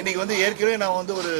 இன்னைக்கு ஏற்கனவே நான் ஒரு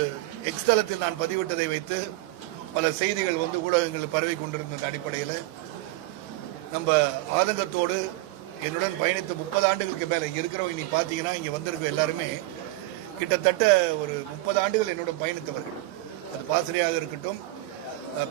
எக்ஸ் தளத்தில் நான் பதிவிட்டதை வைத்து பல செய்திகள் ஊடகங்கள் பரவி கொண்டிருந்த அடிப்படையில் நம்ம ஆதங்கத்தோடு என்னுடன் பயணித்த 30 ஆண்டுகளுக்கு மேலே இருக்கிறவங்க இன்னைக்கு பார்த்தீங்கன்னா இங்கே வந்திருக்க எல்லாருமே கிட்டத்தட்ட ஒரு 30 ஆண்டுகள் என்னுடன் பயணித்தவர்கள். அது பாசறையாக இருக்கட்டும்,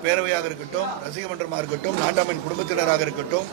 பேரவையாக இருக்கட்டும், ரசிக மன்றமாக இருக்கட்டும், நாட்டாமையின் குடும்பத்தினராக இருக்கட்டும்,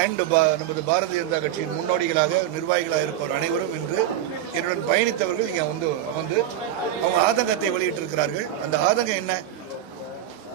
அண்ட் நமது பாரதிய ஜனதா கட்சியின் முன்னோடிகளாக நிர்வாகிகளாக இருப்பவர் அனைவரும் இன்று என்னுடன் பயணித்தவர்கள் இங்கே அவங்க ஆதங்கத்தை வெளியிட்டிருக்கிறார்கள். அந்த ஆதங்கம் என்ன?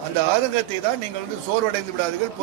அந்த ஆதங்கத்தை தான் நீங்கள் சோர்வடைந்து விடாதீர்கள்,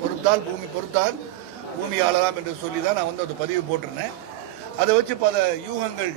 பொறுத்தால் பூமி ஆளலாம் என்று சொல்லி தான் நான் அது பதிவு போட்டிருந்தேன். அதை வச்சு பல யூகங்கள்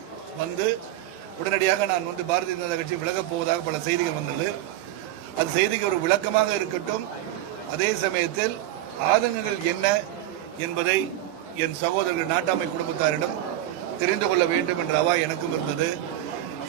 உடனடியாக நான் பாரதிய ஜனதா கட்சி விலகப் போவதாக பல செய்திகள் வந்தது. அந்த செய்திக்கு ஒரு விளக்கமாக இருக்கட்டும். அதே சமயத்தில் ஆதங்கங்கள் என்ன என்பதை என் சகோதரர்கள் நாட்டாமை குடும்பத்தாரிடம் தெரிந்து கொள்ள வேண்டும் என்ற அவா எனக்கும் இருந்தது.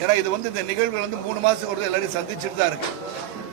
ஏன்னா இது இந்த நிகழ்வுகள் 3 மாசத்துக்கு ஒரு எல்லாரையும் சந்திச்சுட்டு தான் இருக்கு.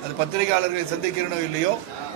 அது பத்திரிகையாளர்களை சந்திக்கிறனோ இல்லையோ,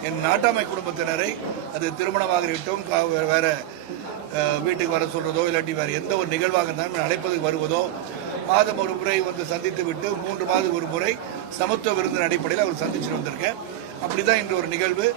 என் நாட்டாமை குடும்பத்தினரை அது திருமணமாக இருக்கட்டும், வேற வீட்டுக்கு வர சொல்றதோ இல்லாட்டி வேற எந்த ஒரு நிகழ்வாக இருந்தாலும் அழைப்பதற்கு வருவதோ, மாதம் ஒரு முறை சந்தித்து விட்டு 3 மாதம் ஒரு முறை சமத்துவ விருந்தின் அடிப்படையில் அவர் சந்திச்சுட்டு வந்திருக்கேன். அப்படிதான் இன்று ஒரு நிகழ்வு.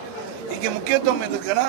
இங்க முக்கியத்துவம் எதுக்குன்னா,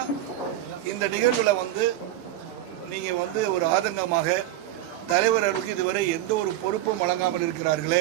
இந்த நிகழ்வுல நீங்க ஒரு ஆதங்கமாக தலைவர் அவர்களுக்கு இதுவரை எந்த ஒரு பொறுப்பும் வழங்காமல் இருக்கிறார்களே,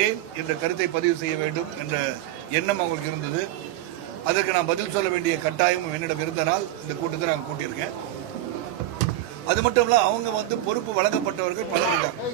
ஏன் என்ற கருத்தை பதிவு செய்ய வேண்டும் என்ற எண்ணம் அவங்களுக்கு இருந்தது. அதற்கு நான் பதில் சொல்ல வேண்டிய கட்டாயமும் என்னிடம் இருந்தனால் இந்த கூட்டத்தை நான் கூட்டியிருக்கேன். அது மட்டும் இல்ல, அவங்க பொறுப்பு வழங்கப்பட்டவர்கள் பலர் இருக்காங்க.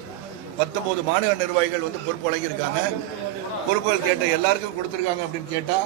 19 மாநில நிர்வாகிகள் பொறுப்பு வழங்கியிருக்காங்க. பொறுப்புகள் கேட்ட எல்லாருக்கும் கொடுத்திருக்காங்க அப்படின்னு கேட்டா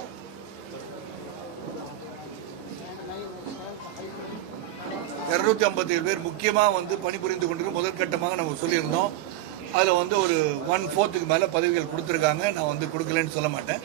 257 பேர் முக்கியமா பணிபுரிந்து கொண்டிருக்க முதற்கட்டமாக நம்ம சொல்லியிருந்தோம். அதுல ஒரு 1/4 மேல பதவிகள் கொடுத்திருக்காங்க. நான் கொடுக்கலன்னு சொல்ல மாட்டேன்.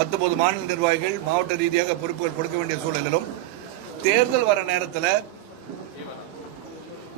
19 மாநில நிர்வாகிகள் மாவட்ட ரீதியாக பொறுப்புகள் கொடுக்க வேண்டிய சூழலிலும் தேர்தல் வர நேரத்தில்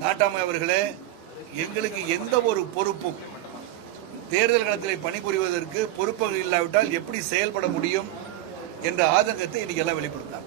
நாட்டாமை அவர்களே, எங்களுக்கு எந்த ஒரு பொறுப்பும் தேர்தல் களத்தில் பணிபுரிவதற்கு பொறுப்புகள் இல்லாவிட்டால் எப்படி செயல்பட முடியும் என்ற ஆதங்கத்தை இன்னைக்கு எல்லாம் வெளிப்படுத்தாங்க.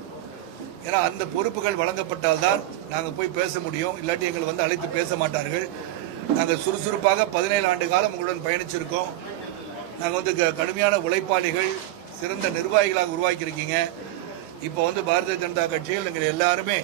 ஏன்னா அந்த பொறுப்புகள் வழங்கப்பட்டால் தான் நாங்கள் போய் பேச முடியும். இல்லாட்டி எங்களை அழைத்து பேச மாட்டார்கள். நாங்கள் சுறுசுறுப்பாக 17 ஆண்டு காலம் உங்களுடன் பயணிச்சிருக்கோம். நாங்கள் கடுமையான உழைப்பாளிகள், சிறந்த நிர்வாகிகளாக உருவாக்கியிருக்கீங்க. இப்போ பாரதிய ஜனதா கட்சியில் நீங்கள் எல்லாருமே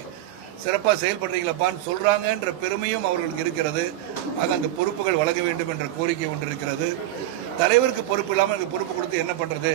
சிறப்பாக செயல்படுறீங்களப்பான்னு சொல்றாங்கன்ற பெருமையும் அவர்களுக்கு இருக்கிறது. ஆக அந்த பொறுப்புகள் வழங்க வேண்டும் என்ற கோரிக்கை ஒன்று இருக்கிறது. தலைவருக்கு பொறுப்பு இல்லாமல் எனக்கு பொறுப்பு கொடுத்து என்ன பண்றது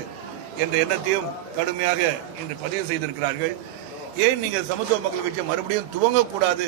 என்ற எண்ணத்தையும் கடுமையாக இன்று பதிவு செய்திருக்கிறார்கள். ஏன் நீங்க சமத்துவ மக்கள் கட்சியை மறுபடியும் துவங்கக்கூடாது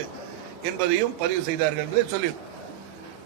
என்பதையும் பதிவு செய்தார்கள் என்பதை சொல்லி,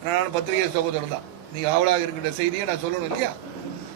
நான் பத்திரிகை சகோதரர் தான், நீங்க ஆவலாக இருக்கின்ற செய்தியை நான் சொல்லணும் இல்லையா?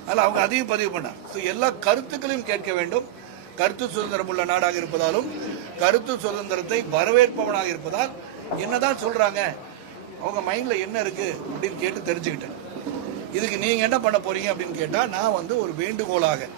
அதனால அவங்க அதையும் பதிவு பண்ணாங்க. எல்லா கருத்துக்களையும் கேட்க வேண்டும். கருத்து சுதந்திரம் உள்ள நாடாக இருப்பதாலும் கருத்து சுதந்திரத்தை வரவேற்பவனாக இருப்பதால் என்னதான் சொல்றாங்க, அவங்க மைண்ட்ல என்ன இருக்கு அப்படின்னு கேட்டு தெரிஞ்சுக்கிட்டேன். இதுக்கு நீங்க என்ன பண்ண போறீங்க அப்படின்னு கேட்டா, நான் ஒரு வேண்டுகோளாக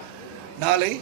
நாளை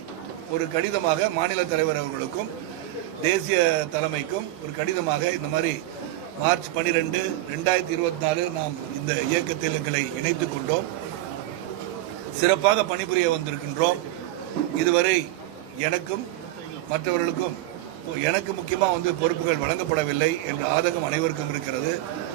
ஒரு கடிதமாக மாநில தலைவர் அவர்களுக்கும் தேசிய தலைமைக்கும் ஒரு கடிதமாக இந்த மாதிரி மார்ச் 12, 2024 நாம் இந்த இயக்கத்தில் எங்களை இணைத்துக் கொண்டோம். சிறப்பாக பணிபுரிய வந்திருக்கின்றோம். இதுவரை எனக்கும் மற்றவர்களுக்கும் எனக்கு முக்கியமா பொறுப்புகள் வழங்கப்படவில்லை என்ற ஆதங்கம் அனைவருக்கும் இருக்கிறது.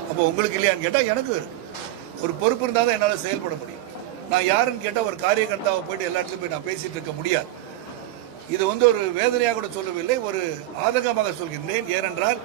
அப்போ உங்களுக்கு இல்லையான்னு கேட்டா எனக்கு இருக்கு. ஒரு பொறுப்பு இருந்தால் தான் என்னால் செயல்பட முடியும். நான் யாருன்னு கேட்டா ஒரு காரியகர்த்தாவை போயிட்டு எல்லா இடத்துலையும் போய் நான் பேசிட்டு இருக்க முடியாது. இது ஒரு வேதனையாக கூட சொல்லவில்லை, ஒரு ஆதங்கமாக சொல்கின்றேன். ஏனென்றால்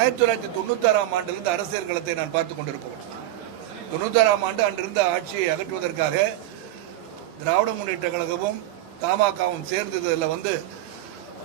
1996ஆம் ஆண்டிலிருந்து அரசியல் களத்தை நான் பார்த்துக் கொண்டிருப்பவன். 96ஆம் ஆண்டு அன்றிருந்த ஆட்சியை அகற்றுவதற்காக திராவிட முன்னேற்ற கழகமும் தமாகவும் சேர்ந்ததில்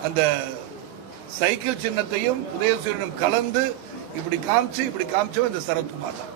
அந்த சைக்கிள் சின்னத்தையும் உதயசூரியனும் கலந்து இப்படி காமிச்சோம் இந்த சரத்குமார் தான்.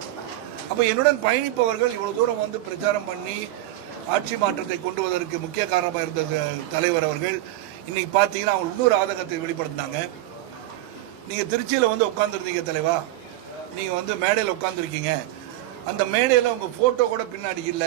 அப்ப என்னுடன் பயணிப்பவர்கள் இவ்வளவு தூரம் பிரச்சாரம் பண்ணி ஆட்சி மாற்றத்தை கொண்டு வருவதற்கு முக்கிய காரணமாக இருந்த தலைவர் அவர்கள் இன்னைக்கு பாத்தீங்கன்னா அவங்க இன்னொரு ஆதங்கத்தை வெளிப்படுத்தினாங்க. நீங்க திருச்சியில உட்கார்ந்துருந்தீங்க தலைவா, நீங்க மேடையில் உட்கார்ந்துருக்கீங்க, அந்த மேடையில உங்க போட்டோ கூட பின்னாடி இல்ல,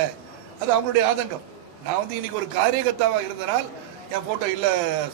அது அவங்களுடைய ஆதங்கம். நான் இன்னைக்கு ஒரு காரியகர்த்தாவா இருந்தனால் என் போட்டோ இல்ல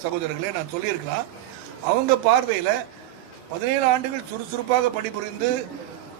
சகோதரர்களே நான் சொல்லியிருக்கலாம். அவங்க பார்வையில 17 ஆண்டுகள் சுறுசுறுப்பாக பணிபுரிந்து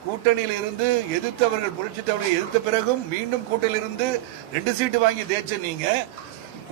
கூட்டணியில் இருந்து எதிர்த்தவர்கள் புரட்சி தலைவரை எதிர்த்த பிறகும் மீண்டும் கூட்டணியில் இருந்து 2 சீட்டு வாங்கி தேய்ச்ச நீங்க,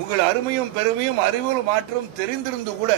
உங்கள் அருமையும் பெருமையும் அறிவியல் மாற்றம் தெரிந்திருந்து கூட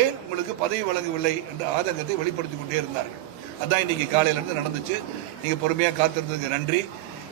ஏன் உங்களுக்கு பதவி வழங்கவில்லை என்ற ஆதங்கத்தை வெளிப்படுத்திக் கொண்டே இருந்தார்கள். அதான் இன்னைக்கு காலையில இருந்து நடந்துச்சு. நீங்க பொறுமையா காத்திருந்ததுக்கு நன்றி.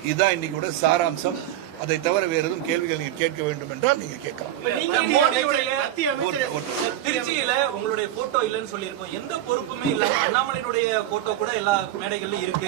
இதுதான் இன்னைக்கு சாராம்சம். அதை தவிர வேற எதுவும் கேள்விகள் நீங்க கேட்க வேண்டும் என்றால் நீங்க கேட்கலாம். திருச்சியில உங்களுடைய போட்டோ இல்லன்னு சொல்லியிருக்கோம். எந்த பொறுப்புமே இல்ல. அண்ணாமலையுடைய போட்டோ கூட எல்லா மேடைகள்ல இருக்கு.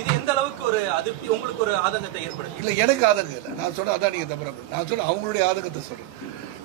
இது எந்த அளவுக்கு ஒரு அதிருப்தி உங்களுக்கு ஒரு ஆதங்கத்தை ஏற்படுது? இல்ல, எனக்கு ஆதங்கம் இல்லை. நான் சொன்ன அதான் நீங்க தப்பு. நான் சொன்ன அவங்களுடைய ஆதங்கத்தை சொல்றேன்.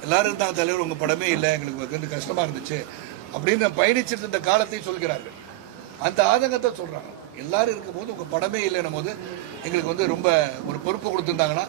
எல்லாரும் இருந்தாங்க தலைவர், உங்க படமே இல்லை, எங்களுக்கு வந்து கஷ்டமா இருந்துச்சு அப்படின்னு பயணிச்சிட்டு இருந்த காலத்தை சொல்கிறார்கள். அந்த ஆதங்கத்தை சொல்றாங்க. எல்லாரும் இருக்கும்போது உங்க படமே இல்லைன்னும் போது எங்களுக்கு வந்து ரொம்ப ஒரு பொறுப்பு கொடுத்துருந்தாங்கன்னா,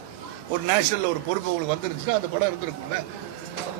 ஒரு நேஷனல்ல ஒரு பொறுப்பு உங்களுக்கு வந்துருச்சுன்னா அந்த படம் இருந்திருக்கும்ல.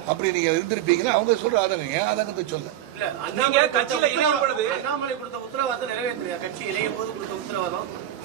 அப்படி நீங்க இருந்திருப்பீங்கன்னா அவங்க சொல்ற ஆதங்கம். ஏன் ஆதங்கத்தை சொல்ல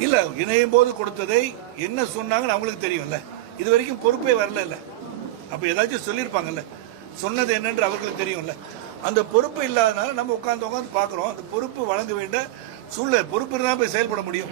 இல்ல, இணையும் போது கொடுத்ததை என்ன சொன்னாங்கன்னு அவங்களுக்கு தெரியும்ல. இது வரைக்கும் பொறுப்பே வரல இல்ல. அப்ப ஏதாச்சும் சொல்லியிருப்பாங்கல்ல. சொன்னது என்னன்னு அவர்களுக்கு தெரியும்ல. அந்த பொறுப்பு இல்லாதனால நம்ம உட்கார்ந்து பாக்குறோம். அந்த பொறுப்பு வழங்க வேண்டிய சூழ்நிலை. பொறுப்பு இருந்தா போய் செயல்பட முடியும்.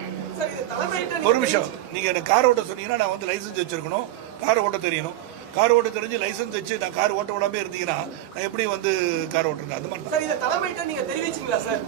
ஒரு நிமிஷம், நீங்க எனக்கு கார் ஓட்ட சொன்னீங்கன்னா நான் வந்து லைசன்ஸ் வச்சிருக்கணும், கார் ஓட்ட தெரியணும். கார் ஓட்ட தெரிஞ்சு லைசன்ஸ் வச்சு நான் கார் ஓட்ட விடாம இருந்தீங்கன்னா நான் எப்படி வந்து கார் ஓட்டுறேன்? அது மாதிரி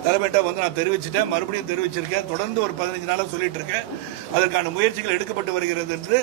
தலைமையிட்ட வந்து நான் தெரிவிச்சுட்டேன், மறுபடியும் தெரிவிச்சிருக்கேன். தொடர்ந்து ஒரு 15 நாளா சொல்லிட்டு இருக்கேன். அதற்கான முயற்சிகள் எடுக்கப்பட்டு வருகிறது என்று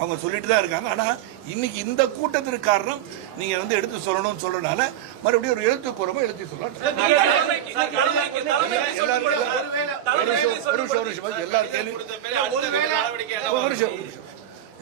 அவங்க சொல்லிட்டு தான் இருக்காங்க. ஆனா இன்னைக்கு இந்த கூட்டத்திற்கு காரணம் நீங்க வந்து எடுத்து சொல்லணும்னு சொல்றதுனால மறுபடியும் ஒரு எழுத்துப்பூர்வமா எழுதி சொல்லலாம்.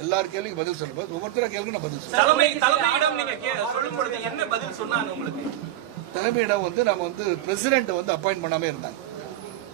எல்லார் கேள்விக்கு பதில் சொல்லும்போது ஒவ்வொருத்தர கேள்வி நான் பதில் சொல்லுவேன். தலைமையிடம் வந்து நம்ம வந்து பிரசிடென்ட் வந்து அப்பாயிண்ட் பண்ணாம இருந்தாங்க.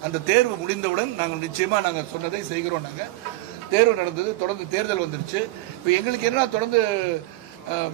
அந்த தேர்வு முடிந்தவுடன் நாங்கள் நிச்சயமா நாங்க சொன்னதை செய்கிறோம். நாங்க தேர்வு நடந்தது, தொடர்ந்து தேர்தல் வந்துருச்சு. இப்ப எங்களுக்கு என்ன, தொடர்ந்து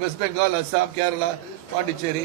வெஸ்ட் பெங்கால், அஸ்ஸாம், கேரளா, பாண்டிச்சேரி,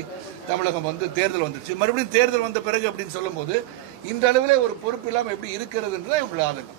தமிழகம் வந்து தேர்தல் வந்துருச்சு. மறுபடியும் தேர்தல் வந்த பிறகு அப்படின்னு சொல்லும் போது இந்த அளவுல ஒரு பொறுப்பு இல்லாம எப்படி இருக்கிறது இவங்களோட ஆதங்கம்.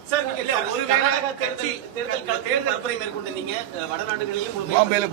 பாம்பேல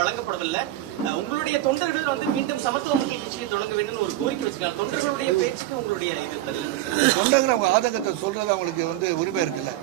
வழங்கப்படவில்லை. உங்களுடைய தொண்டர்கள் வந்து மீண்டும் சமத்துவ மக்கள் கட்சியை தொடங்க வேண்டும் ஒரு கோரிக்கை வச்சிருக்காங்க. தொண்டர்களுடைய பேச்சுக்கு உங்களுடைய தொண்டர்கள் அவங்க ஆதங்கத்தை சொல்றது அவங்களுக்கு வந்து உரிமை இருக்குல்ல.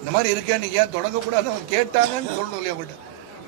இந்த மாதிரி இருக்கேன், நீங்க ஏன் தொடங்கக்கூடாது அவங்க கேட்டாங்கன்னு சொல்லணும் இல்லையா உங்கள்கிட்ட.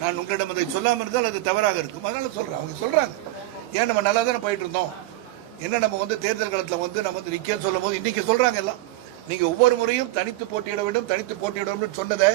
நான் உங்களிடம் அதை சொல்லாம இருந்தால் அது தவறாக இருக்கும். அதனால சொல்றேன். அவங்க சொல்றாங்க, ஏன் நம்ம நல்லா தானே போயிட்டு இருந்தோம், என்ன நம்ம வந்து தேர்தல் காலத்தில் வந்து நம்ம வந்து நிக்க சொல்லும் போது இன்னைக்கு சொல்றாங்க எல்லாம் நீங்க ஒவ்வொரு முறையும் தனித்து போட்டியிட வேண்டும் சொன்னதை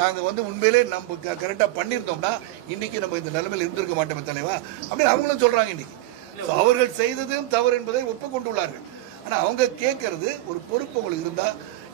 நாங்க வந்து உண்மையிலே நம்ம கரெக்டா பண்ணிருந்தோம்னா இன்னைக்கு நம்ம இந்த நிலைமையில் இருந்திருக்க மாட்டோமே தலைவா அப்படின்னு அவங்களும் சொல்றாங்க. இன்னைக்கு அவர்கள் செய்ததும் தவறு என்பதை ஒப்புக்கொண்டுள்ளார்கள். ஆனா அவங்க கேட்கறது ஒரு பொறுப்பு உங்களுக்கு இருந்தா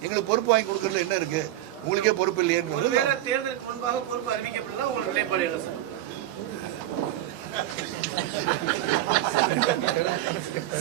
எங்களுக்கு பொறுப்பு வாங்கி கொடுக்கறதுல என்ன இருக்கு, உங்களுக்கே பொறுப்பு இல்லையேன்றது. தேர்தலுக்கு முன்பாக பொறுப்பு அறிவிக்கப்பட்டதா உங்களுக்கு நிலைப்பாடு என்ன சார்?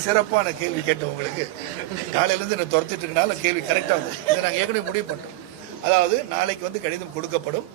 சிறப்பான கேள்வி கேட்ட உங்களுக்கு. காலையில இருந்து என்ன துரத்திட்டு இருக்கனால கேள்வி கரெக்டா வந்து இதை நாங்க ஏற்கனவே முடிவு பண்றோம். அதாவது நாளைக்கு வந்து கடிதம் கொடுக்கப்படும்.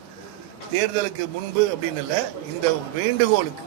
தேர்தலுக்கு முன்பு அப்படின்னு இல்ல, இந்த வேண்டுகோளுக்கு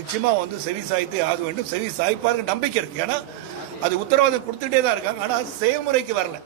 நிச்சயமா வந்து செவி சாய்த்தே ஆக வேண்டும். செவி சாய்ப்பாருக்கு நம்பிக்கை இருக்கு. ஏன்னா அது உத்தரவாதம் கொடுத்துட்டே தான் இருக்காங்க. ஆனா செயல்முறைக்கு வரல.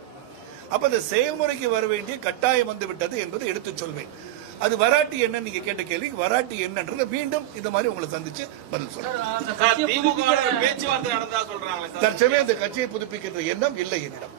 அப்ப அந்த செயல்முறைக்கு வர வேண்டிய கட்டாயம் வந்து விட்டது என்பதை எடுத்து சொல்வேன். அது வராட்டி என்ன நீங்க கேட்ட கேள்வி வராட்டி என்னன்றது மீண்டும் இந்த மாதிரி உங்களை சந்திச்சு பதில் சொல்றேன். தற்சமயம் அந்த கட்சியை புதுப்பிக்கின்ற எண்ணம் இல்லை என்னிடம்.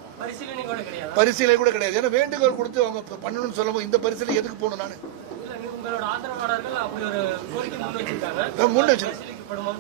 பரிசீலனை கூட கிடையாது. ஏன்னா வேண்டுகோள் கொடுத்து அவங்க பண்ணணும்னு சொல்லும்போது இந்த பரிசீலனை எதுக்கு போகணும்? நானு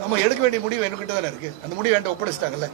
நம்ம எடுக்க வேண்டிய முடிவு என்கிட்ட தானே இருக்கு. அந்த முடிவு என்கிட்ட ஒப்படைச்சிட்டாங்கல்ல.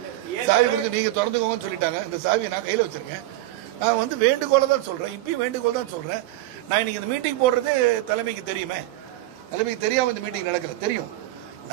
சாவி கொடுத்து நீங்க திறந்துக்கோங்கன்னு சொல்லிட்டாங்க. இந்த சாவியை நான் கையில வச்சிருக்கேன். நான் வந்து வேண்டுகோளை தான் சொல்றேன். இப்பயும் வேண்டுகோள் தான் சொல்றேன். நான் இன்னைக்கு இந்த மீட்டிங் போடுறது தலைமைக்கு தெரியுமே. தலைமைக்கு தெரியாம இந்த மீட்டிங் நடக்கல. தெரியும்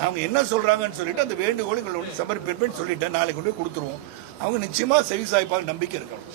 அவங்க என்ன சொல்றாங்கன்னு சொல்லிட்டு அந்த வேண்டுகோள் எங்களோட சமர்ப்பிப்பேன்னு சொல்லிட்டேன். நாளைக்கு கொண்டு போய் கொடுத்துருவோம். அவங்க நிச்சயமா செவி சாய்ப்பாக நம்பிக்கை இருக்கணும்.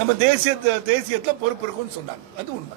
நம்ம தேசியத்துல பொறுப்பு இருக்கும்னு சொன்னாங்க. அது உண்மை.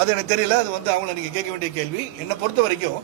அது எனக்கு தெரியல. அது வந்து அவங்களை நீங்க கேட்க வேண்டிய கேள்வி. என்னை பொறுத்த வரைக்கும்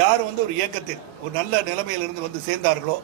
யார் வந்து ஒரு இயக்கத்தில் ஒரு நல்ல நிலைமையிலிருந்து வந்து சேர்ந்தார்களோ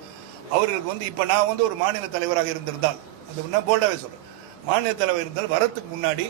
அவர்களுக்கு வந்து இப்ப நான் வந்து ஒரு மாநில தலைவராக இருந்திருந்தால், அது நான் போல்டாவே சொல்றேன், மாநில தலைவர் இருந்தால் வரத்துக்கு முன்னாடி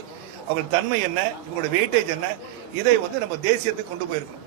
அவர்கள் தன்மை என்ன, இவங்களோட வெயிட்டேஜ் என்ன, இதை வந்து நம்ம தேசியத்துக்கு கொண்டு போயிருக்கணும்.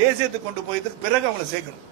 தேசியத்துக்கு கொண்டு போயதுக்கு பிறகு அவங்களை சேர்க்கணும்.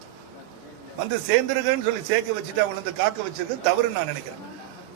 வந்து சேர்ந்துருக்கன்னு சொல்லி சேர்க்க வச்சுட்டு அவங்களை வந்து காக்க வச்சிருக்கு தவறுன்னு நான் நினைக்கிறேன்.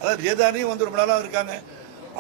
அதாவது ஜெயதானியும் வந்து ரொம்ப நாளா இருக்காங்க.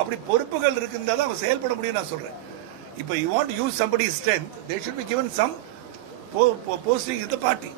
அப்படி பொறுப்புகள் இருக்குந்தா தான் அவங்க செயல்பட முடியும் நான் சொல்றேன். இப்ப you want use somebody strength, they should be given some posting in the party.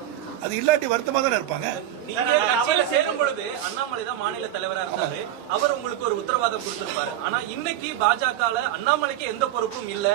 அது இல்லாட்டி வருத்தமா தானே இருப்பாங்க. நீங்க கட்சியில சேரும் பொழுது அண்ணாமலை தான் மாநில தலைவரா இருந்தாரு, அவர் உங்களுக்கு ஒரு உத்தரவாதம் கொடுத்திருப்பாரு. ஆனா இன்னைக்கு பாஜகல அண்ணாமலைக்கு எந்த பொறுப்பும் இல்ல,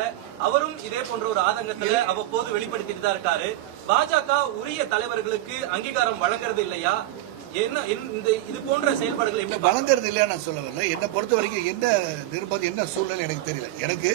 அவரும் இதே போன்ற ஒரு ஆதங்கத்துல அவ்வப்போது வெளிப்படுத்திட்டு தான் இருக்காரு. பாஜக உரிய தலைவர்களுக்கு அங்கீகாரம் வழங்குறது இல்லையா? என்ன இந்த இது போன்ற செயல்பாடுகள் எப்படி வழங்குறது இல்லையா நான் சொல்லவில்லை. என்னை பொறுத்த வரைக்கும் என்ன நிர்பந்தம் என்ன சூழ்நிலை எனக்கு தெரியல. எனக்கு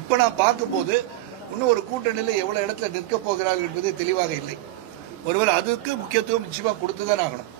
இப்ப நான் பார்க்கும்போது இன்னும் ஒரு கூட்டணியில் எவ்வளவு இடத்துல நிற்க போகிறார்கள் என்பது தெளிவாக இல்லை. ஒருவேளை அதுக்கு முக்கியத்துவம் நிச்சயமா கொடுத்துதான் ஆகணும்.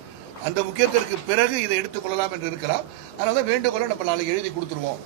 அந்த முக்கியத்துவத்திற்கு பிறகு இதை எடுத்துக்கொள்ளலாம் என்று இருக்கலாம். அதனால வேண்டுகோளை நம்ம நாளைக்கு எழுதி கொடுத்துருவோம்.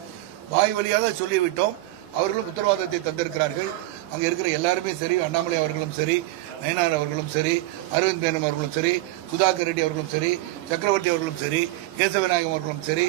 வாய் வழியாக சொல்லிவிட்டோம். அவர்களும் உத்தரவாதத்தை தந்திருக்கிறார்கள். அங்க இருக்கிற எல்லாருமே சரி, அண்ணாமலை அவர்களும் சரி, நயனார் அவர்களும் சரி, அரவிந்த் மேனன் அவர்களும் சரி, சுதாகர் ரெட்டி அவர்களும் சரி, சக்கரவர்த்தி அவர்களும் சரி, கேசவநாயகம் அவர்களும் சரி,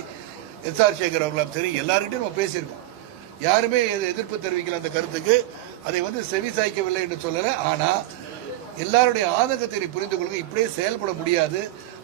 எஸ்ஆர் சேகர் அவர்களும் சரி, எல்லார்கிட்டையும் நம்ம பேசியிருக்கோம். யாருமே எதிர்ப்பு தெரிவிக்கல அந்த கருத்துக்கு. அதை செவி சாய்க்கவில்லை என்று சொல்லல. ஆனா எல்லாருடைய ஆதங்கத்தை புரிந்து கொள்ளுங்க. இப்படியே செயல்பட முடியாது.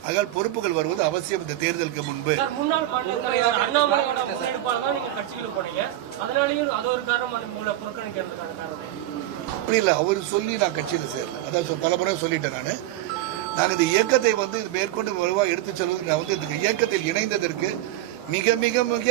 ஆக பொறுப்புகள் வருவது அவசியம் இந்த தேர்தலுக்கு முன்பு. முன்னாள் மாநில தலைவர் அண்ணாமலையோட முன்னெடுப்பால தான் நீங்க கட்சிகளுக்கு போனீங்க. அதனாலேயும் அது ஒரு காரணம் உங்களை புறக்கணிக்கிறதுக்கான காரணம் அப்படி இல்லை. அவர் சொல்லி நான் கட்சியில் சேரல. அதான் பல முறை சொல்லிட்டேன். நான் இந்த இயக்கத்தை இது மேற்கொண்டு வலுவாக எடுத்துச் செல்வது நான் இந்த இயக்கத்தில் இணைந்ததற்கு மிக மிக மிக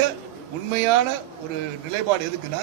உண்மையான ஒரு நிலைப்பாடு எதுக்குன்னா,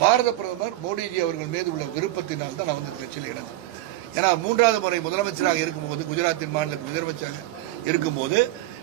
பாரத பிரதமர் மோடிஜி அவர்கள் மீது உள்ள விருப்பத்தினால் தான் நான் இந்த கட்சியில் இணைந்தேன். ஏன்னா 3வது முறை முதலமைச்சராக இருக்கும்போது, குஜராத்தின் மாநில முதலமைச்சராக இருக்கும்போது,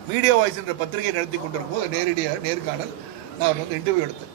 மீடியா வாய்ஸ் என்ற பத்திரிகை நடத்தி கொண்டிருக்கும் போது நேர்காணல் நான் இன்டர்வியூ எடுத்தேன்.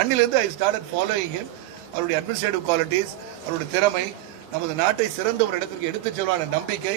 அன்னிலிருந்து ஐ ஸ்டார்டட் ஃபாலோயிங் ஹிம். அவருடைய அட்மினிஸ்ட்ரேட்டிவ் குவாலிட்டிஸ், அவருடைய திறமை, நமது நாட்டை சிறந்த ஒரு இடத்திற்கு எடுத்துச் செல்வான நம்பிக்கை.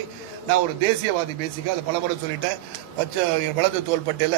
நான் ஒரு தேசியவாதி பேசிக்க அதை பலமுறை சொல்லிட்டேன். பச்சை வலது தோள்பட்டையில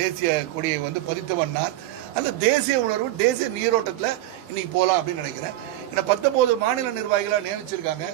தேசிய கொடியை பதித்தவன் நான். அந்த தேசிய உணர்வு, தேசிய நீரோட்டத்தில் இன்னைக்கு போலாம் அப்படின்னு நினைக்கிறேன். ஏன்னா 19 மாநில நிர்வாகிகளா நியமிச்சிருக்காங்க.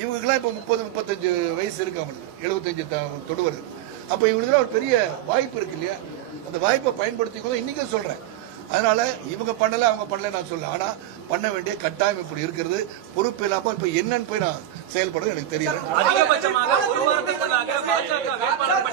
இவங்களுக்குலாம் இப்ப 30-35 வயசு இருக்கு, அவங்களுக்கு 75 தொடுவது. அப்ப இவங்களுக்கு ஒரு பெரிய வாய்ப்பு இருக்கு இல்லையா? அந்த வாய்ப்பை பயன்படுத்திக்கணும் இன்னைக்கு சொல்றேன். அதனால இவங்க பண்ணல அவங்க பண்ணல நான் சொல்ல. ஆனா பண்ண வேண்டிய கட்டாயம் இப்படி இருக்கிறது. பொறுப்பு இல்லாம இப்ப என்னன்னு போய் நான் செயல்படுறது எனக்கு தெரியல. அதிகபட்சமாக ஒரு வாரத்துக்குள்ளாக பாஜக வேட்பாளர்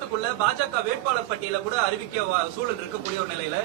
பட்டியல பாஜக வேட்பாளர் பட்டியல கூட அறிவிக்க சூழல் இருக்கக்கூடிய ஒரு நிலையில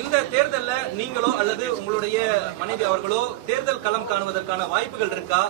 இந்த தேர்தல்ல நீங்களோ அல்லது உங்களுடைய மனைவி அவர்களோ தேர்தல் களம் காணுவதற்கான வாய்ப்புகள் இருக்கா?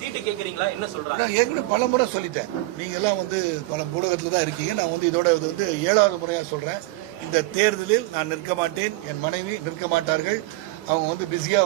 சீட்டு கேட்கறீங்களா? என்ன சொல்றாங்க? நான் ஏற்கனவே பல முறை சொல்லிட்டேன். நீங்க எல்லாம் பல ஊடகத்துல தான் இருக்கீங்க. நான் இதோட 7வது முறையா சொல்றேன். இந்த தேர்தலில் நான் நிற்க மாட்டேன். என் மனைவி நிற்க மாட்டார்கள். அவங்க பிஸியா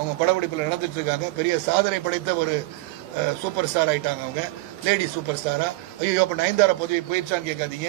அவங்க படப்பிடிப்புல நடந்துட்டு இருக்காங்க. பெரிய சாதனை படைத்த ஒரு சூப்பர் ஸ்டார் ஆயிட்டாங்க. அவங்க லேடி சூப்பர் ஸ்டாரா. ஐயோ அப்ப நயன்தாரா பதவி போயிடுச்சான்னு கேட்காதீங்க.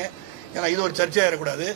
ஏன்னா இது ஒரு சர்ச்சையாயிடக்கூடாது.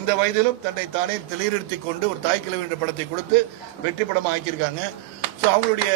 இந்த வயதிலும் தன்னை தானே நிலைநிறுத்தி கொண்டு ஒரு தாய் கிழவி என்ற படத்தை கொடுத்து வெற்றி படமா ஆக்கியிருக்காங்க. ஸோ அவங்களுடைய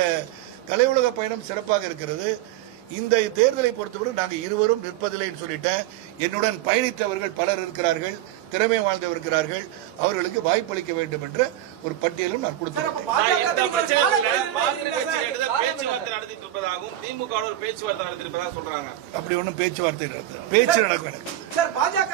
கலை உலக பயணம் சிறப்பாக இருக்கிறது. இந்த தேர்தலை பொறுத்தவரை நாங்கள் இருவரும் நிற்பதில்லைன்னு சொல்லிட்டேன். என்னுடன் பயணித்தவர்கள் பலர் இருக்கிறார்கள், திறமை வாழ்ந்தவர் இருக்கிறார்கள். அவர்களுக்கு வாய்ப்பளிக்க வேண்டும் என்ற ஒரு பட்டியலும் நான் கொடுத்திருக்கேன். அப்படி ஒன்றும் பேச்சுவார்த்தை பேச்சு நடக்கும்.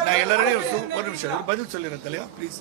நான் எல்லாரையும் ஒரு நிமிஷம் பதில் சொல்லிடுறேன் தலைவா பிளீஸ்.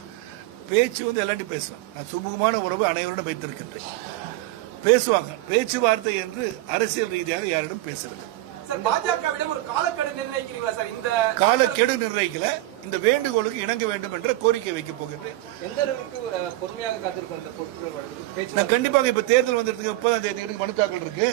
பேச்சு எல்லாத்தையும் பேசுவேன். நான் சுமூகமான உறவு அனைவருடன் வைத்திருக்கின்றேன். பேசுவாங்க. பேச்சுவார்த்தை என்று அரசியல் ரீதியாக யாரிடம் பேசுறது? காலக்கெடு நிர்ணயிக்கல. இந்த வேண்டுகோளுக்கு இணங்க வேண்டும் என்ற கோரிக்கை வைக்க போகின்றேன். நான் கண்டிப்பாக இப்ப தேர்தல் வந்ததுக்கு 30ஆம் தேதி மனு தாக்கல் இருக்கு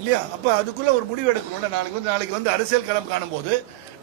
இல்லையா? அப்ப அதுக்குள்ள ஒரு முடிவு எடுக்கணும். நாளைக்கு அரசியல் களம் காணும் போது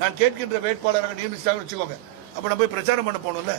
நான் கேட்கின்ற வேட்பாளராக நியமிச்சாங்கன்னு வச்சுக்கோங்க. அப்ப நான் போய் பிரச்சாரம் பண்ண போகணும்ல.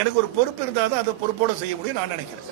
எனக்கு ஒரு பொறுப்பு இருந்தா தான் அதை பொறுப்போட செய்ய முடியும் நான் நினைக்கிறேன்.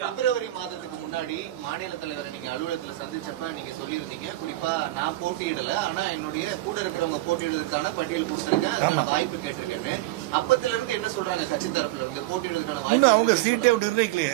பிப்ரவரி மாதத்துக்கு முன்னாடி மாநில தலைவரை நீங்க அலுவலகத்துல சந்திச்சப்ப நீங்க சொல்லியிருந்தீங்க, குறிப்பா நான் போட்டியிடல, ஆனா என்னுடைய கூட இருக்கிறவங்க போட்டியிடுவதற்கான பட்டியல் கொடுத்திருக்கேன், வாய்ப்பு கேட்டிருக்கேன்னு. அப்பத்துல இருந்து என்ன சொல்றாங்க கட்சி தரப்புல இருந்து? போட்டியிடுவதற்கான வாய்ப்பு அவங்க சீட்டே நிர்ணயிக்கலையே.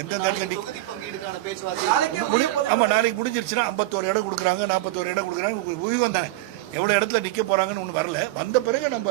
தொகுதி பங்கீடுக்கான பேச்சுவார்த்தை ஆமா நாளைக்கு முடிஞ்சிருச்சுன்னா 51 இடம் கொடுக்குறாங்க, 41 இடம் கொடுக்குறாங்க. ஊகம் தானே எவ்வளவு இடத்துல நிக்க போறாங்கன்னு ஒண்ணு வரல. வந்த பிறகு நம்ம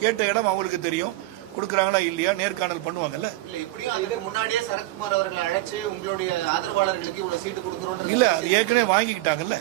கேட்ட இடம் அவங்களுக்கு தெரியும். கொடுக்கறாங்களா இல்லையா நேர்காணல் பண்ணுவாங்கல்ல. முன்னாடியே சரத்குமார் அவர்களை அழைச்சு உங்களுடைய ஆதரவாளர்களுக்கு இவ்வளவு சீட்டு கொடுக்கறோம் இல்ல, அது ஏற்கனவே வாங்கிக்கிட்டாங்கல்ல.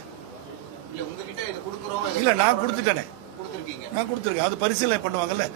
இல்ல உங்ககிட்ட இது கொடுக்கறோம் இல்ல நான் கொடுத்துட்டேனே. கொடுத்திருக்கீங்க. நான் கொடுத்துருக்கேன். அது பரிசீலனை பண்ணுவாங்கல்ல.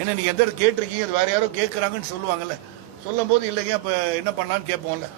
என்ன நீங்க எந்த கேட்டிருக்கீங்க, அது வேற யாரோ கேட்கறாங்கன்னு சொல்லுவாங்கல்ல. சொல்லும் போது இல்லைங்க அப்ப என்ன பண்ணலான்னு கேட்போம்ல.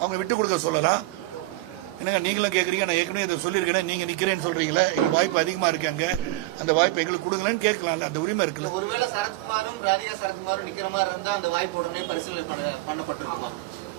அவங்க விட்டு கொடுக்க சொல்லலாம். என்னங்க நீங்களும் கேட்குறீங்க, நான் ஏற்கனவே இதை சொல்லியிருக்கேன், நீங்க நிக்கிறேன்னு சொல்றீங்களே, வாய்ப்பு அதிகமா இருக்கு அங்க. அந்த வாய்ப்பை எங்களுக்கு கொடுங்களேன்னு கேட்கலாம்ல, அந்த உரிமை இருக்குல்ல. ஒருவேளை சரத்குமாரும் ராதிகா சரத்குமாரும் நிக்கிற மாதிரி இருந்தா அந்த வாய்ப்பு உடனே பரிசீலனை பண்ணப்பட்டிருக்குமா?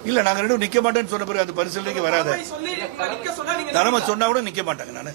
இல்ல, நாங்க ரெண்டும் நிக்க மாட்டேன்னு சொன்ன பிறகு அந்த பரிசீலனைக்கு வராது. தலைமை சொன்னா கூட நிக்க மாட்டாங்க. நானு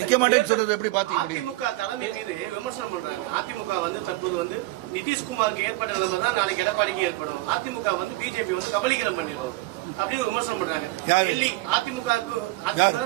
நிக்க மாட்டேன்னு சொல்றது எப்படி பாத்துக்க முடியும்? அதிமுக தலைமை மீது விமர்சனம் பண்றாங்க. அதிமுக தற்போது நிதிஷ்குமாருக்கு ஏற்பட்ட நிலைமை தான் நாளைக்கு எடப்பாடிக்கு ஏற்படும். அதிமுக பிஜேபி கபலீகரம் பண்ணிடும் அப்படின்னு விமர்சனம் பண்றாங்க. டெல்லி அதிமுக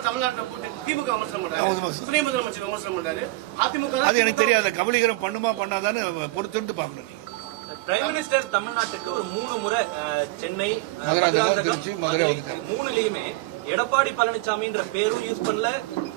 தமிழ்நாட்டில் போட்டு திமுக விமர்சனம் பண்றாங்க. துணை முதலமைச்சர் விமர்சனம் பண்றாரு. அதிமுக அது எனக்கு தெரியாது. கபலீகரம் பண்ணுமா பண்ணாதான்னு பொறுத்திருந்து பாக்கணும். நீங்க பிரைம் மினிஸ்டர் தமிழ்நாட்டுக்கு ஒரு 3 முறை சென்னை, திருச்சி, மதுரை 3லயுமே எடப்பாடி பழனிசாமின்ற பேரும் யூஸ் பண்ணல,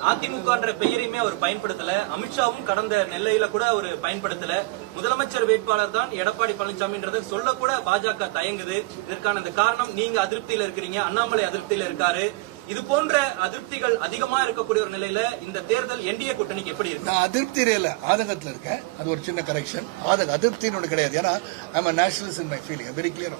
அதிமுகன்ற பெயரையுமே அவர் பயன்படுத்தல. அமித்ஷாவும் கடந்த நெல்லையில கூட அவர் பயன்படுத்தல. முதலமைச்சர் வேட்பாளர் தான் எடப்பாடி பழனிசாமின்றதை சொல்ல கூட பாஜக தயங்குது. இதற்கான இந்த காரணம், நீங்க அதிருப்தியில இருக்கிறீங்க, அண்ணாமலை அதிருப்தியில இருக்காரு. இது போன்ற அதிருப்திகள் அதிகமா இருக்கக்கூடிய ஒரு நிலையில இந்த தேர்தல் என்டிஏ கூட்டணிக்கு எப்படி இருக்கு? நான் அதிருப்தியில இல்ல, ஆதங்கத்துல இருக்கேன். அது ஒரு சின்ன கரெக்ஷன். அதிருப்தின்னு கிடையாது. ஏன்னா I am nationalist in my feeling, very clear.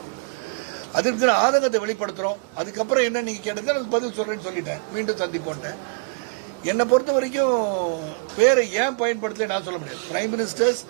அதிருப்தி ஆதங்கத்தை வெளிப்படுத்துறோம். அதுக்கப்புறம் என்ன நீங்க கேட்டது அதுக்கு பதில் சொல்றேன்னு சொல்லிட்டேன். மீண்டும் சந்தி போட்டேன். என்னை பொறுத்த வரைக்கும் பேரை ஏன் பயன்படுத்தல நான் சொல்ல முடியாது. பிரைம் மினிஸ்டர்ஸ்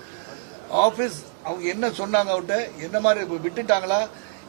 ஆபீஸ் அவங்க என்ன சொன்னாங்க, அவட்ட என்ன மாதிரி விட்டுட்டாங்களா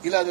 இல்ல அது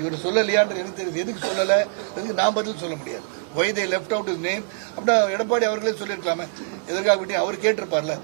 இவர் சொல்லலையான்னு எனக்கு தெரியுது. எதுக்கு சொல்லல, எதுக்கு நான் பதில் சொல்ல முடியாது. why they left out his name அப்படின்னா எடப்பாடி அவர்களே சொல்லியிருக்கலாமே, எதற்காக விட்டு அவர் கேட்டிருப்பார்ல.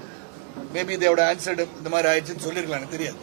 மேபி தேவோட ஆன்சர்டு இந்த மாதிரி ஆயிடுச்சுன்னு சொல்லிருக்கலாம், எனக்கு தெரியாது.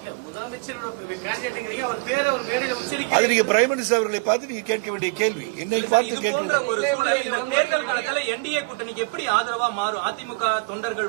அது நீங்க பிரைம் மினிஸ்டர் அவர்களை பார்த்து நீங்க கேட்க வேண்டிய கேள்வி. என்னை பார்த்து கேட்க ஒரு சூழல் இந்த தேர்தல் காலத்துல என்டிஏ கூட்டணிக்கு எப்படி ஆதரவா மாறும்? அதிமுக தொண்டர்கள்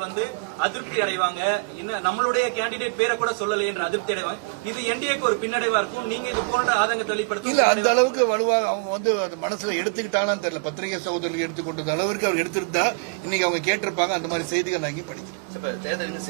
அதிருப்தி அடைவாங்க. இன்னும் நம்மளுடைய கேண்டிடேட் பேரை கூட சொல்லலை என்று அதிருப்தி அடைவாங்க. இது என்டிஏக்கு ஒரு பின்னடைவா இருக்கும். நீங்க இது போன்ற ஆதங்கத்தை வெளிப்படுத்த இல்ல, அந்த அளவுக்கு வலுவாக அவங்க அது மனசுல எடுத்துக்கிட்டாங்கன்னு தெரியல. பத்திரிகை சகோதரர்கள் எடுத்துக்கொண்ட அளவுக்கு அவர் எடுத்திருந்தா இன்னைக்கு அவங்க கேட்டிருப்பாங்க. அந்த மாதிரி செய்திகள் நான் இங்கே படிக்கிறேன்.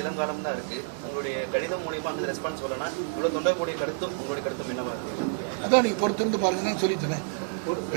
சில காலம் தான் இருக்கு. உங்களுடைய கடிதம் மூலியமா அந்த ரெஸ்பான்ஸ் சொல்லலாம். இவ்வளவு தொண்டர்களுடைய கருத்தும் உங்களுடைய கருத்தும் என்னவா இருக்கு? அதான் நீங்க பொறுத்திருந்து பாருங்கன்னு சொல்லிட்டேன்.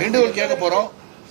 வேண்டுகோள் கேட்க போறோம்.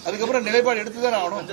அதுக்கப்புறம் நிலைப்பாடு எடுத்துதான் ஆகணும்.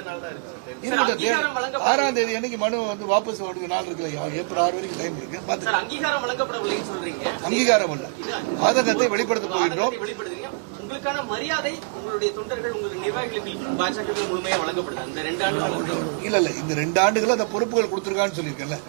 6ஆம் தேதி அன்னைக்கு மனு வாபஸ் வாடுங்க நாள் இருக்குல்ல, ஏப்ரல் 6 வரைக்கும் டைம் இருக்கு. பாத்து அங்கீகாரம் வழங்கப்படவில்லை சொல்றீங்க. அங்கீகாரம் இல்ல, ஆதங்கத்தை வெளிப்படுத்த போகின்றோம். உங்களுக்கான மரியாதை உங்களுடைய தொண்டர்கள் உங்களுடைய நிர்வாகிகளுக்கு பாஜக முழுமையா வழங்கப்படுது அந்த 2 ஆண்டுகள். இல்ல இந்த 2 ஆண்டுகள் அந்த பொறுப்புகள் கொடுத்திருக்கான்னு சொல்லியிருக்கேன்ல.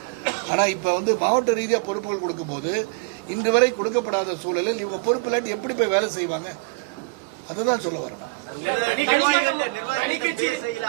ஆனா இப்ப மாவட்ட ரீதியா பொறுப்புகள் கொடுக்கும் போது இன்று வரை கொடுக்கப்படாத சூழலில் இவங்க பொறுப்பு இல்லாட்டி எப்படி போய் வேலை செய்வாங்க? அதுதான் சொல்ல வரணும்.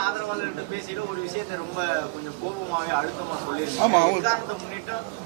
ஆதரவாளர்கிட்ட பேசிட்டு ஒரு விஷயத்தை ரொம்ப கொஞ்சம் கோபமாவே அழுத்தமா ஆமா,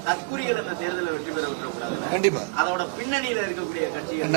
தற்கூறிகள் அந்த தேர்தலில் வெற்றி பெற விட்டுறக்கூடாது. கண்டிப்பா அதோட பின்னணியில இருக்கக்கூடிய கட்சிகள்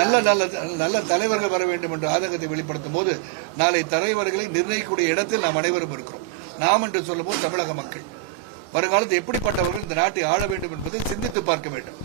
நல்ல தலைவர்கள் வர வேண்டும் என்ற ஆதங்கத்தை வெளிப்படுத்தும் போது நாளை தலைவர்களை நிர்ணயிக்கக்கூடிய இடத்தில் நாம் அனைவரும் இருக்கிறோம். நாம் என்று சொல்லும் போது தமிழக மக்கள் வருங்காலத்தில் எப்படிப்பட்டவர்கள் இந்த நாட்டை ஆள வேண்டும் என்பதை சிந்தித்து பார்க்க வேண்டும்.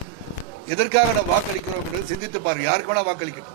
எதற்காக நாம் வாக்களிக்கிறோம் என்பதை சிந்தித்து பாருங்க. யாருக்கு வேணா வாக்களிக்கணும்.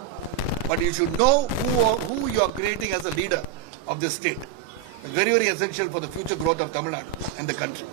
But you should know who you are creating as a leader of the state. It's very, very essential for the future growth of Tamil Nadu and the country.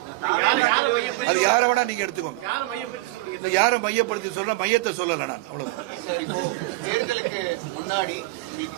அது யாரை வேணா நீங்க எடுத்துக்கோங்க. யாரை மையப்படுத்தி சொல்ற மையத்தை சொல்லல நான் அவ்வளவுதான். இப்போ தேர்தலுக்கு முன்னாடி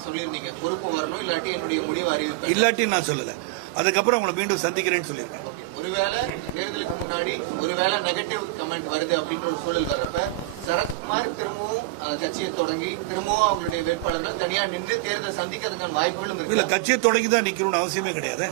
சொல்லியிருந்தீங்க பொறுப்பு வரணும், இல்லாட்டி என்னுடைய முடிவு அறிவிப்பேன். இல்லாட்டி நான் சொல்லல. அதுக்கப்புறம் உங்களை மீண்டும் சந்திக்கிறேன்னு சொல்லியிருக்கேன். ஒருவேளை தேர்தலுக்கு முன்னாடி ஒருவேளை நெகட்டிவ் கமெண்ட் வருது அப்படின்ற ஒரு சூழல் வர்றப்ப சரத்குமார் திரும்பவும் கட்சியை தொடங்கி திரும்பவும் அவங்களுடைய வேட்பாளர்கள் தனியா நின்று தேர்தல் சந்திக்கிறதுக்கான வாய்ப்புகளும் இருக்கு. இல்ல, கட்சியை தொடங்கி தான் நிக்கணும்னு அவசியமே கிடையாது.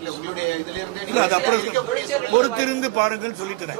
இல்ல, உங்களுடைய இதுல இருந்து இல்ல, அது அப்புறம் பொறுத்திருந்து பாருங்கன்னு சொல்லிட்டேன்.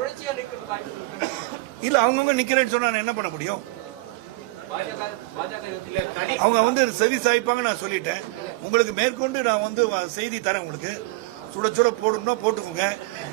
இல்ல, அவங்கவுங்க நிக்கிறேன்னு சொன்னா நான் என்ன பண்ண முடியும்? அவங்க செவி சாய்ப்பாங்க. நான் சொல்லிட்டேன். உங்களுக்கு மேற்கொண்டு நான் செய்தி தரேன். உங்களுக்கு சுட சுட போடணும்னா போட்டுக்கோங்க.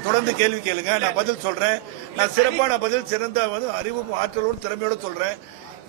தொடர்ந்து கேள்வி கேளுங்க, நான் பதில் சொல்றேன். நான் சிறப்பான பதில், சிறந்த அறிவும் ஆற்றலோடு திறமையோடு சொல்றேன்.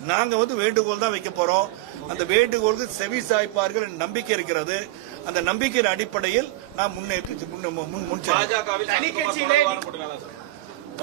நாங்க வேண்டுகோள் தான் வைக்க போறோம். அந்த வேண்டுகோளுக்கு செவி சாய்ப்பார்கள் நம்பிக்கை இருக்கிறது. அந்த நம்பிக்கையின் அடிப்படையில் நான்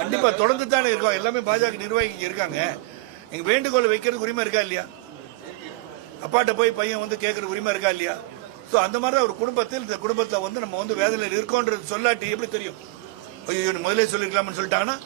கண்டிப்பா தொடர்ந்து தானே இருக்கோம். எல்லாமே பாஜக நிர்வாகி இருக்காங்க. எங்க வேண்டுகோள் வைக்கிறதுக்கு உரிமை இருக்கா இல்லையா? அப்பாட்ட போய் பையன் கேட்கற உரிமை இருக்கா இல்லையா? சோ அந்த மாதிரி ஒரு குடும்பத்தில் இந்த குடும்பத்துல நம்ம வேதனையில் இருக்கோன்றது சொல்லாட்டி எப்படி தெரியும்? ஐயோ முதலே சொல்லிருக்கலாம்னு சொல்லிட்டாங்கன்னா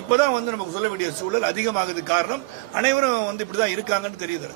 இப்பதான் நமக்கு சொல்ல வேண்டிய சூழல் அதிகமாகுது. காரணம் அனைவரும் இப்படிதான் இருக்காங்கன்னு தெரியுது.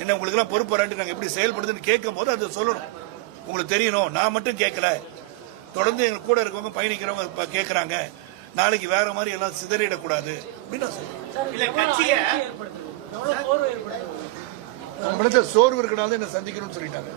என்ன உங்களுக்கு எல்லாம் பொறுப்பு வராட்டி நாங்க எப்படி செயல்படுதுன்னு கேட்கும் போது அது சொல்லணும். உங்களுக்கு தெரியணும். நான் மட்டும் கேட்கல, தொடர்ந்து எங்க கூட இருக்கவங்க பயணிக்கிறவங்க கேட்கறாங்க. நாளைக்கு வேற மாதிரி எல்லாம் சிதறிடக்கூடாது அப்படின்னு சோர்வு இருக்கனால என்ன சந்திக்கணும்னு சொல்லிட்டாங்க.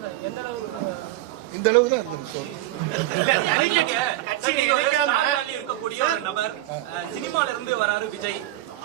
இந்த அளவுக்கு தான் இருந்துச்சு. கட்சியை இணைக்காம இருக்கக்கூடிய ஒரு நபர் சினிமால இருந்து வராரு விஜய்.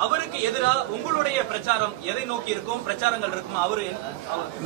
அவருக்கு எதிராக உங்களுடைய பிரச்சாரம் எதை நோக்கி இருக்கும்? பிரச்சாரங்கள் இருக்கும்.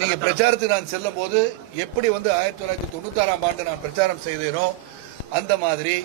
நீங்க பிரச்சாரத்துக்கு நான் செல்லும் போது எப்படி 1996ஆம் ஆண்டு நான் பிரச்சாரம் செய்தேனோ அந்த மாதிரி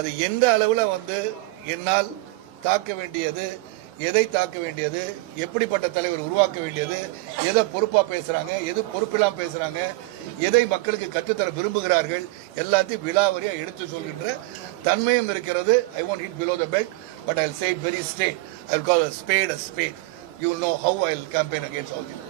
அது எந்த அளவுல என்னால் தாக்க வேண்டியது, எதை தாக்க வேண்டியது, எப்படிப்பட்ட தலைவர் உருவாக்க வேண்டியது, எதை பொறுப்பா பேசுறாங்க, எது பொறுப்பில்லாம பேசுறாங்க, எதை மக்களுக்கு கற்றுத்தர விரும்புகிறார்கள், எல்லாத்தையும் விலாவரியா எடுத்து சொல்கின்ற தன்மையும் இருக்கிறது. I won't hit below the belt, but I'll say it very straight. I'll call a spade a spade. You will know how I'll campaign against all this.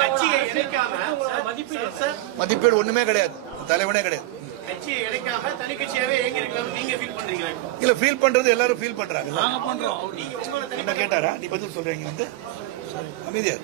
கட்சியை இணைக்காம மதிப்பீடு ஒண்ணுமே கிடையாது, தலைவனே கிடையாது. கட்சியை இணைக்காம தனி கட்சியாவே எங்க இருக்கலாம் நீங்க ஃபீல் பண்றீங்களா? இல்ல ஃபீல் பண்றது எல்லாரும் ஃபீல் பண்றாங்க. நீங்க உங்களோட என்ன கேட்டாரா? நீ பதில் சொல்றீங்க அமைதியா.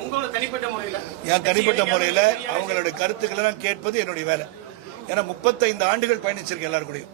உங்களோட தனிப்பட்ட முறையில என் தனிப்பட்ட முறையில அவங்களுடைய கருத்துக்களை நான் கேட்பது என்னுடைய வேலை. ஏன்னா 35 ஆண்டுகள் பயணிச்சிருக்கேன் எல்லாரும் கூடயும்.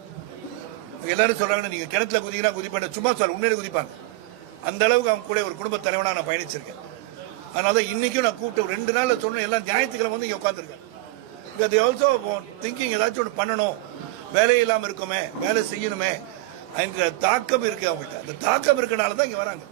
எல்லாரும் சொல்றாங்க நீங்க கிணத்துல குதிக்கிறா குதிப்பேன், சும்மா சொல்ல உண்மையிலே குதிப்பாங்க. அந்த அளவுக்கு அவங்க கூட ஒரு குடும்ப தலைவனா நான் பயணிச்சிருக்கேன். அதனால இன்னைக்கும் நான் கூப்பிட்டு 2 நாள்ல சொன்ன எல்லாம் ஞாயிற்றுக்கிழமை இங்க உட்காந்துருக்கேன். they also திங்கிங் ஏதாச்சும் ஒன்று பண்ணணும், வேலை இல்லாம இருக்குமே, வேலை செய்யணுமே என்ற தாக்கம் இருக்கு அவங்கள்ட்ட. அந்த தாக்கம் இருக்கனால தான் இங்க வராங்க.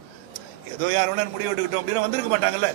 ஏதோ யார் வேணா முடிவு எடுக்கட்டும் அப்படின்னா வந்திருக்க மாட்டாங்கல்ல.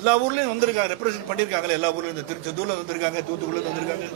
எல்லா ஊர்லயும் வந்திருக்காங்க, ரெப்ரசென்ட் பண்ணிருக்காங்கல்ல. எல்லா ஊர்லயும் இந்த திருச்செந்தூர்ல வந்திருக்காங்க, தூத்துக்குடியில வந்திருக்காங்க,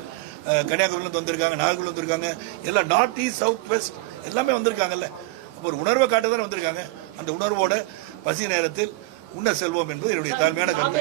கன்னியாகுமரியில வந்திருக்காங்க, நாகர்கோவில் வந்திருக்காங்க, எல்லாம் நார்த் ஈஸ்ட் சவுத் வெஸ்ட் எல்லாமே வந்திருக்காங்கல்ல. அப்போ ஒரு உணர்வை காட்ட தான் வந்திருக்காங்க. அந்த உணர்வோட பசி நேரத்தில் உண்ண செல்வோம் என்பது என்னுடைய தாழ்மையான கருத்து.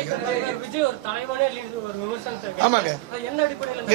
ஆமாங்க.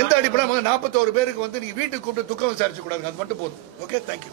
எந்த அடிப்படையில் 41 பேருக்கு நீங்க வீட்டுக்கு கூப்பிட்டு துக்கம் விசாரிச்சு கூடாது, அது மட்டும் போதும். Okay, thank you.